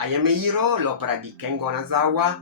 Ayame Hiro, l'opera di Kengo Hanazawa,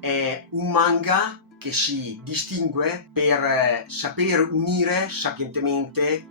è un manga che si distingue per saper unire sapientemente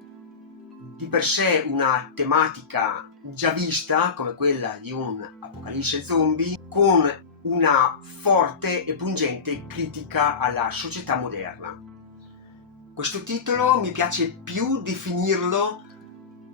di per sé una tematica già vista, come quella di un apocalisse zombie, con una forte e pungente critica alla società moderna. Questo titolo mi piace più definirlo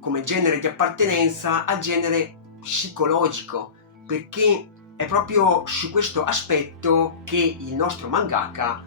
come genere di appartenenza al genere psicologico, perché è proprio su questo aspetto che il nostro mangaka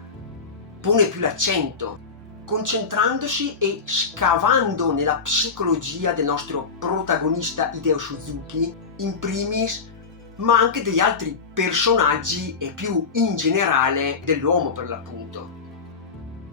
pone più l'accento, concentrandosi e scavando nella psicologia del nostro protagonista Hideo Suzuki in primis, ma anche degli altri personaggi e più in generale dell'uomo per l'appunto.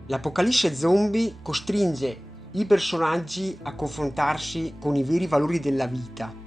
L'apocalisse zombie costringe i personaggi a confrontarsi con i veri valori della vita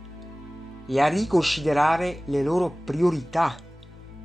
e a riconsiderare le loro priorità,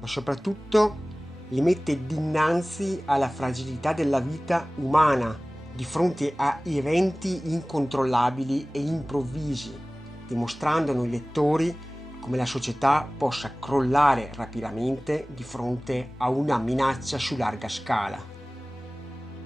ma soprattutto li mette dinanzi alla fragilità della vita umana di fronte a eventi incontrollabili e improvvisi, dimostrando ai lettori come la società possa crollare rapidamente di fronte a una minaccia su larga scala.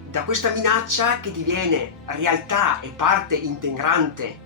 Da questa minaccia, che diviene realtà e parte integrante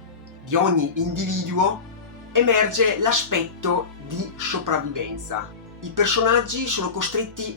di ogni individuo, emerge l'aspetto di sopravvivenza. I personaggi sono costretti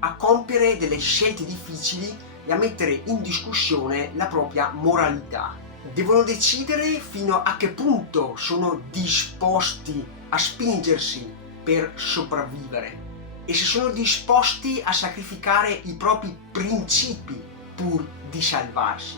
a compiere delle scelte difficili e a mettere in discussione la propria moralità. Devono decidere fino a che punto sono disposti a spingersi per sopravvivere e se sono disposti a sacrificare i propri principi pur di salvarsi.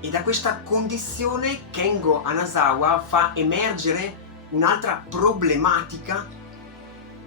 E da questa condizione Kengo Hanazawa fa emergere un'altra problematica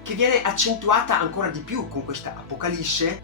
che viene accentuata ancora di più con questa apocalisse,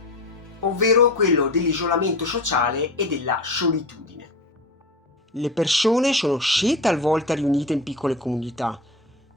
ovvero quello dell'isolamento sociale e della solitudine. Le persone sono sì talvolta riunite in piccole comunità,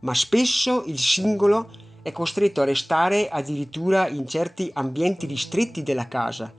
ma spesso il singolo è costretto a restare addirittura in certi ambienti ristretti della casa,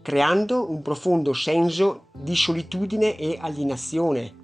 creando un profondo senso di solitudine e alienazione.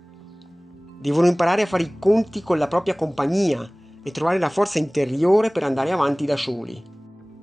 Devono imparare a fare i conti con la propria compagnia e trovare la forza interiore per andare avanti da soli.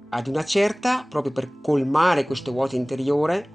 Ad una certa, proprio per colmare questo vuoto interiore,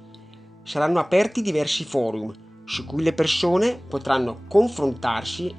saranno aperti diversi forum su cui le persone potranno confrontarsi,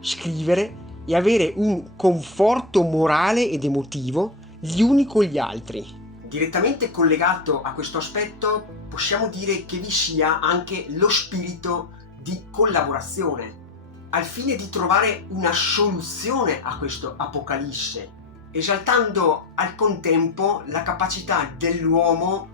scrivere e avere un conforto morale ed emotivo gli uni con gli altri. Direttamente collegato a questo aspetto possiamo dire che vi sia anche lo spirito di collaborazione, al fine di trovare una soluzione a questo apocalisse, esaltando al contempo la capacità dell'uomo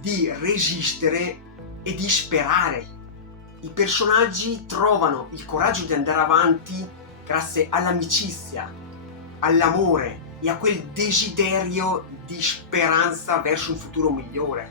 di resistere e di sperare. I personaggi trovano il coraggio di andare avanti grazie all'amicizia, all'amore e a quel desiderio di speranza verso un futuro migliore.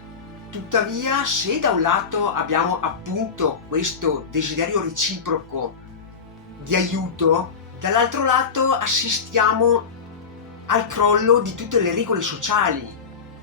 Tuttavia, se da un lato abbiamo appunto questo desiderio reciproco di aiuto, dall'altro lato assistiamo al crollo di tutte le regole sociali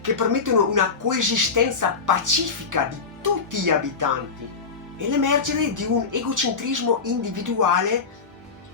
che permettono una coesistenza pacifica di tutti gli abitanti e l'emergere di un egocentrismo individuale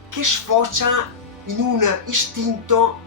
che sfocia in un istinto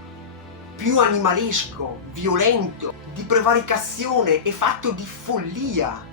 più animalesco, violento, di prevaricazione e fatto di follia.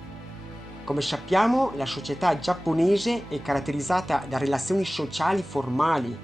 Come sappiamo, la società giapponese è caratterizzata da relazioni sociali formali,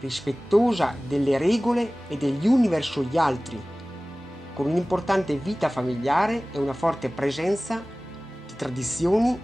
rispettosa delle regole e degli uni verso gli altri, con un'importante vita familiare e una forte presenza di tradizioni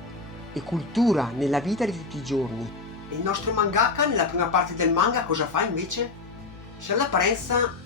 e cultura nella vita di tutti i giorni. E il nostro mangaka, nella prima parte del manga, cosa fa invece? Se all'apparenza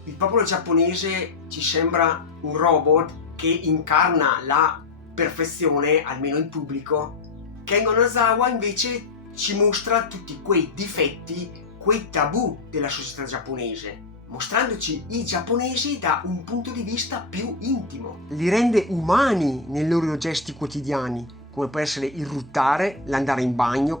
il popolo giapponese ci sembra un robot che incarna la perfezione, almeno in pubblico, Kengo Hanazawa invece ci mostra tutti quei difetti, quei tabù della società giapponese, mostrandoci i giapponesi da un punto di vista più intimo. Li rende umani nei loro gesti quotidiani, come può essere il ruttare, l'andare in bagno,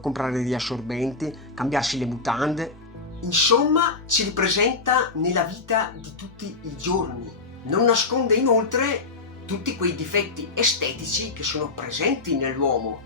comprare degli assorbenti, cambiarsi le mutande. Insomma, ci ripresenta nella vita di tutti i giorni. Non nasconde inoltre tutti quei difetti estetici che sono presenti nell'uomo,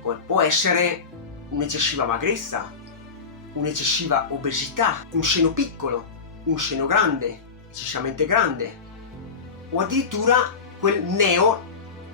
come può essere un'eccessiva magrezza, un'eccessiva obesità, un seno piccolo, un seno grande, eccessivamente grande, o addirittura quel neo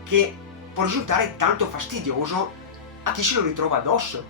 che può risultare tanto fastidioso a chi se lo ritrova addosso,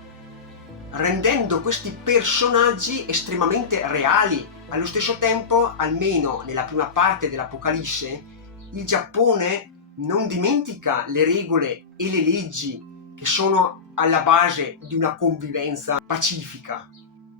rendendo questi personaggi estremamente reali. Allo stesso tempo, almeno nella prima parte dell'Apocalisse, il Giappone non dimentica le regole e le leggi che sono alla base di una convivenza pacifica,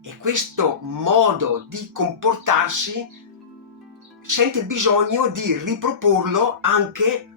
e questo modo di comportarsi sente il bisogno di riproporlo anche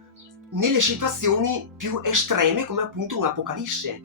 nelle situazioni più estreme, come appunto un'Apocalisse,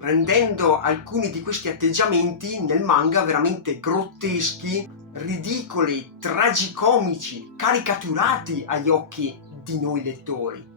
rendendo alcuni di questi atteggiamenti nel manga veramente grotteschi, ridicoli, tragicomici, caricaturati agli occhi di noi lettori.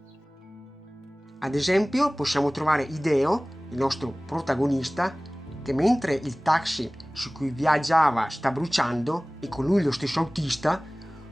Ad esempio, possiamo trovare Hideo, il nostro protagonista, che mentre il taxi su cui viaggiava sta bruciando, e con lui lo stesso autista,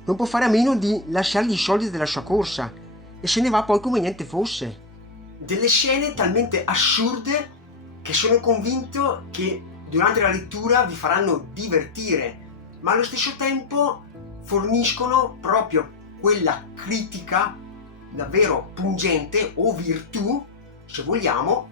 non può fare a meno di lasciargli i soldi della sua corsa e se ne va poi come niente fosse. Delle scene talmente assurde che sono convinto che durante la lettura vi faranno divertire, ma allo stesso tempo forniscono proprio quella critica davvero pungente, o virtù, se vogliamo,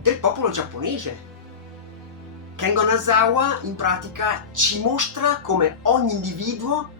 del popolo giapponese. Kengo Hanazawa in pratica ci mostra come ogni individuo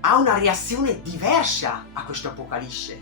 ha una reazione diversa a questo apocalisse,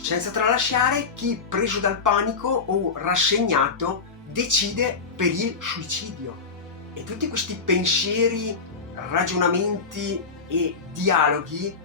senza tralasciare chi, preso dal panico o rassegnato, decide per il suicidio. E tutti questi pensieri, ragionamenti e dialoghi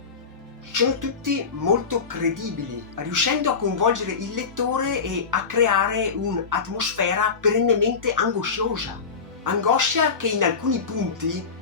sono tutti molto credibili, riuscendo a coinvolgere il lettore e a creare un'atmosfera perennemente angosciosa. Angoscia che in alcuni punti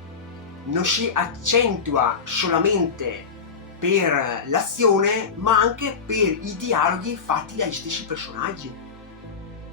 non si accentua solamente per l'azione, ma anche per i dialoghi fatti dagli stessi personaggi.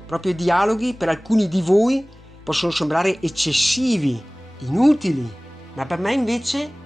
Proprio i dialoghi per alcuni di voi possono sembrare eccessivi, inutili, ma per me invece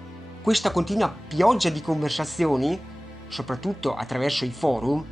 questa continua pioggia di conversazioni, soprattutto attraverso i forum,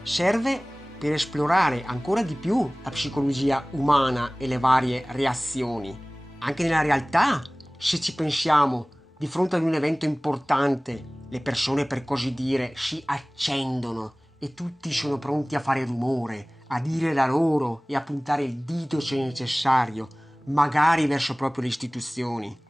serve per esplorare ancora di più la psicologia umana e le varie reazioni. Anche nella realtà, se ci pensiamo, di fronte ad un evento importante, le persone, per così dire, si accendono e tutti sono pronti a fare rumore, a dire la loro e a puntare il dito se necessario, magari verso proprio le istituzioni.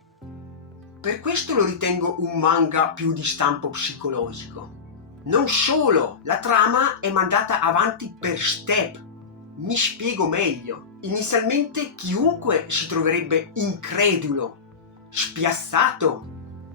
Per questo lo ritengo un manga più di stampo psicologico. Non solo, la trama è mandata avanti per step. Mi spiego meglio. Inizialmente chiunque si troverebbe incredulo, spiazzato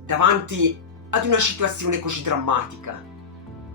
davanti ad una situazione così drammatica.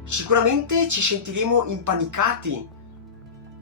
Sicuramente ci sentiremo impanicati,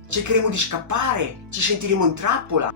cercheremo di scappare, ci sentiremo in trappola.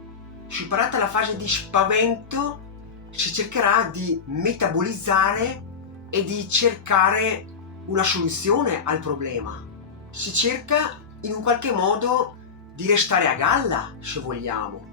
Superata la fase di spavento, si cercherà di metabolizzare e di cercare una soluzione al problema. Si cerca in un qualche modo di restare a galla, se vogliamo.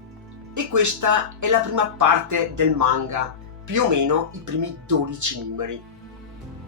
E questa è la prima parte del manga, più o meno i primi 12 numeri.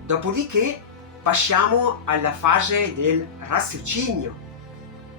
Dopodiché passiamo alla fase del raziocinio,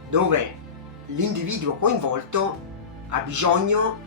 dove l'individuo coinvolto ha bisogno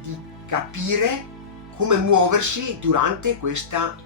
di capire come muoversi durante questa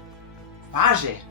fase.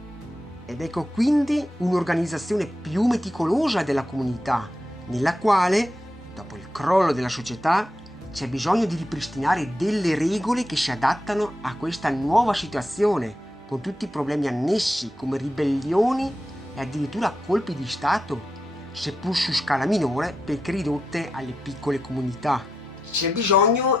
Ed ecco quindi un'organizzazione più meticolosa della comunità, nella quale, dopo il crollo della società, c'è bisogno di ripristinare delle regole che si adattano a questa nuova situazione, con tutti i problemi annessi come ribellioni e addirittura colpi di Stato, seppur su scala minore perché ridotte alle piccole comunità. C'è bisogno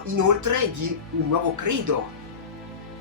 inoltre di un nuovo credo,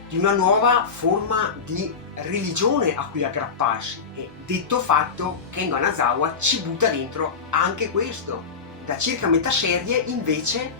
di una nuova forma di religione a cui aggrapparsi, e detto fatto, Kengo Hanazawa ci butta dentro anche questo. Da circa metà serie invece,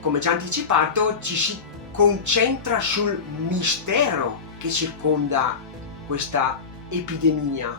come già anticipato, ci si concentra sul mistero che circonda questa epidemia,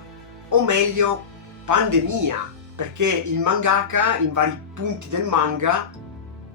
o meglio pandemia, perché il mangaka in vari punti del manga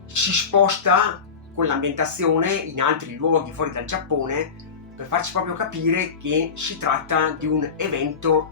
si sposta con l'ambientazione in altri luoghi fuori dal Giappone per farci proprio capire che si tratta di un evento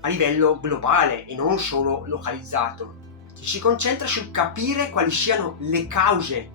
a livello globale e non solo localizzato. Ci si concentra sul capire quali siano le cause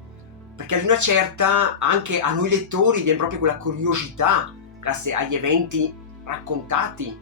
perché ad una certa anche a noi lettori viene proprio quella curiosità, grazie agli eventi raccontati,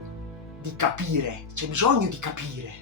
di capire, c'è bisogno di capire.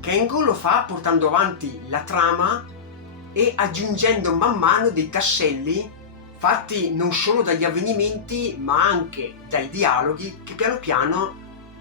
Kengo lo fa portando avanti la trama e aggiungendo man mano dei tasselli fatti non solo dagli avvenimenti ma anche dai dialoghi che piano piano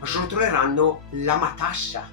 srotoleranno la matassa.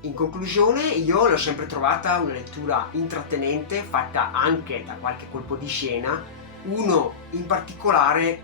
In conclusione, io l'ho sempre trovata una lettura intrattenente, fatta anche da qualche colpo di scena. Uno in particolare,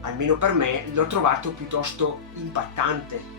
almeno per me, l'ho trovato piuttosto impattante.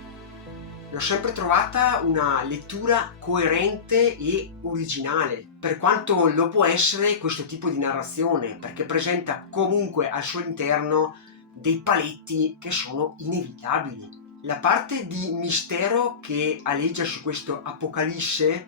L'ho sempre trovata una lettura coerente e originale, per quanto lo può essere questo tipo di narrazione, perché presenta comunque al suo interno dei paletti che sono inevitabili. La parte di mistero che aleggia su questo Apocalisse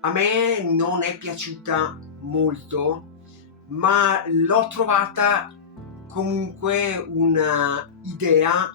a me non è piaciuta molto, ma l'ho trovata comunque un'idea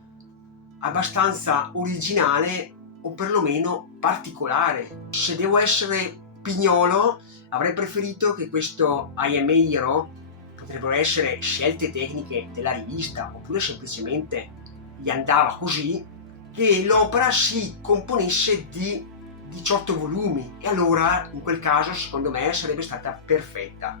abbastanza originale o perlomeno particolare. Se devo essere pignolo, avrei preferito che questo I Am a Hero, potrebbero essere scelte tecniche della rivista oppure semplicemente gli andava così, che l'opera si componesse di 18 volumi e allora in quel caso secondo me sarebbe stata perfetta.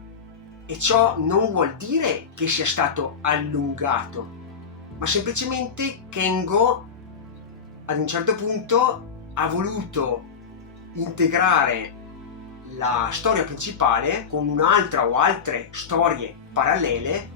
E ciò non vuol dire che sia stato allungato, ma semplicemente Kengo ad un certo punto ha voluto integrare la storia principale con un'altra o altre storie parallele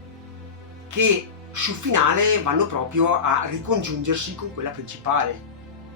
che sul finale vanno proprio a ricongiungersi con quella principale.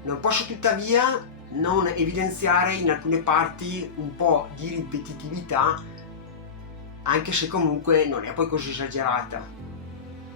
Non posso tuttavia non evidenziare in alcune parti un po' di ripetitività, anche se comunque non è poi così esagerata.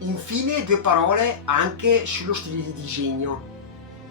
Infine 2 parole anche sullo stile di disegno.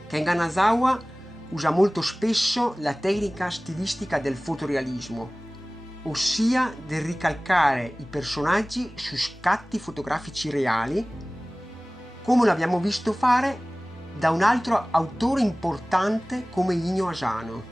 Ken Hanazawa usa molto spesso la tecnica stilistica del fotorealismo, ossia del ricalcare i personaggi su scatti fotografici reali, come l'abbiamo visto fare da un altro autore importante come Inyo Asano.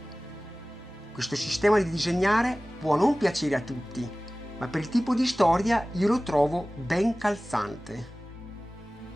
Questo sistema di disegnare può non piacere a tutti, ma per il tipo di storia io lo trovo ben calzante.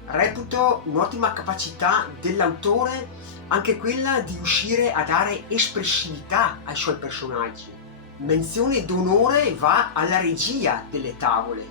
Reputo un'ottima capacità dell'autore anche quella di riuscire a dare espressività ai suoi personaggi. Menzione d'onore va alla regia delle tavole.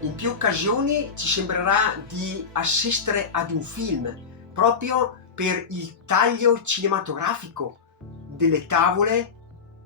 In più occasioni ci sembrerà di assistere ad un film, proprio per il taglio cinematografico delle tavole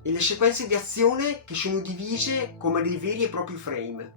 e le sequenze di azione che sono divise come dei veri e propri frame.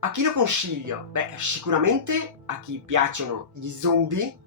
A chi lo consiglio? Beh, sicuramente a chi piacciono gli zombie,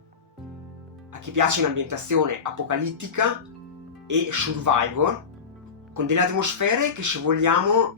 a chi piace un'ambientazione apocalittica e survivor, con delle atmosfere che, se vogliamo,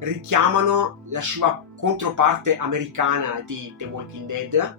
richiamano la sua controparte americana di The Walking Dead,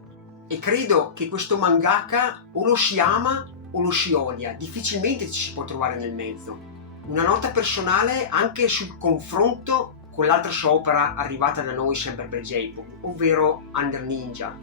e credo che questo mangaka o lo si ama o lo si odia, difficilmente ci si può trovare nel mezzo. Una nota personale anche sul confronto con l'altra sua opera arrivata da noi sempre per J-Pop, ovvero Under Ninja.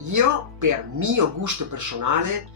Io, per mio gusto personale,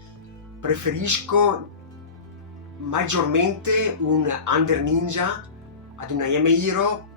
preferisco maggiormente un Under Ninja ad un I Am a Hero,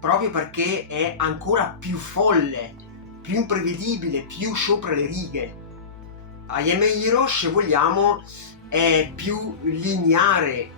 proprio perché è ancora più folle, più imprevedibile, più sopra le righe. I Am a Hero, se vogliamo, è più lineare,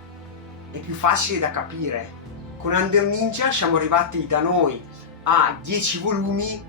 è più facile da capire. Con Under Ninja siamo arrivati da noi a 10 volumi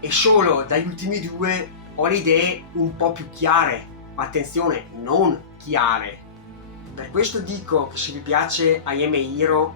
e solo dagli ultimi 2 ho le idee un po' più chiare, ma attenzione, non chiare. Per questo dico che se vi piace I Am a Hero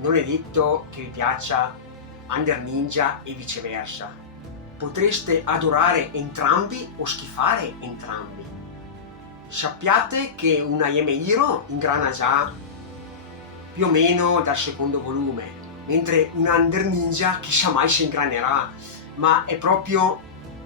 non è detto che vi piaccia Under Ninja e viceversa. Potreste adorare entrambi o schifare entrambi. Sappiate che un I Am a Hero ingrana già più o meno dal secondo volume, mentre un Under Ninja chissà mai se ingranerà, ma è proprio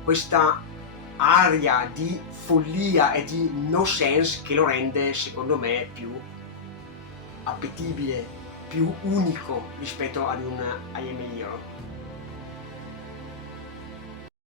questa aria di follia e di no sense che lo rende, secondo me, più appetibile, più unico rispetto ad un I Am a Hero.